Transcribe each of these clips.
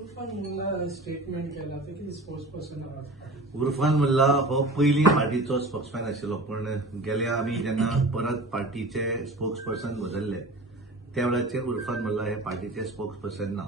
Irfan Mulla statement केला की spokesperson Irfan Mulla हो पयलीं पार्टीचो स्पोक्समॅन आशिल्लो, पण गेल्या आमी जेन्ना परत पार्टीचे स्पोक्सपर्सन बदलले त्या वेळाचेर उर्फान मुल्ला हे पार्टीचे स्पोक्सपर्सन ना,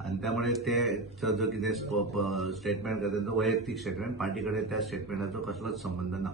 आणि त्यामुळे ते जो कितें स्टेटमेंट करता तो वैयक्तीक स्टेटमेंट, पार्टी कडेन त्या स्टेटमेंटाचो कसलोच संबंध ना.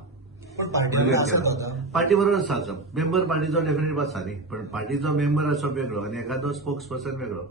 पण पार्टी बरोबर आसा, मेंबर पार्टीचो डेफिनेट आसा न्ही, पण पार्टीचो मेंबर आसप वेगळो आणि एखादो स्पोक्सपर्सन वेगळो.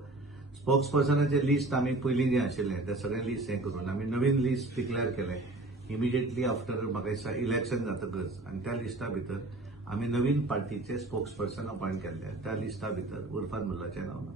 स्पोक्सपर्सनाचे लिस्ट आमी पयलीं जे आशिल्लें ते सगळें लिस्ट हें करून आमी नवीन लिस्ट डिक्लेअर केलें इमिडिएटली आफ्टर म्हाका दिसता इलेक्शन जातकच, आणि त्या लिस्टा भितर आमी नवीन पार्टीचे स्पोक्सपर्सन अपॉइंट केल्ले. त्या लिस्टा भितर उर्फान मुल्लाचें नांव ना.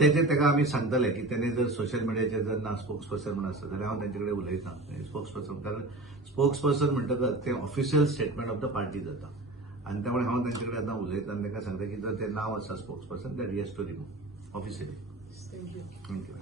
तेका आमी सांगतले की तेणे जर सोशल मिडियाचेर जर ना स्पोक्सपर्सन म्हणून आसता जाल्यार हांव तांचे कडेन उलयतां स्पोक्सपर्सन, कारण स्पोक्सपर्सन म्हणटकच ते official statement of the party जाता, आणि त्यामुळे हांव तांचे कडेन आतां उलयतां आनी तांकां सांगता की जर ते नांव आसा spokesperson that he has to remove officially. Thank you. Thank you.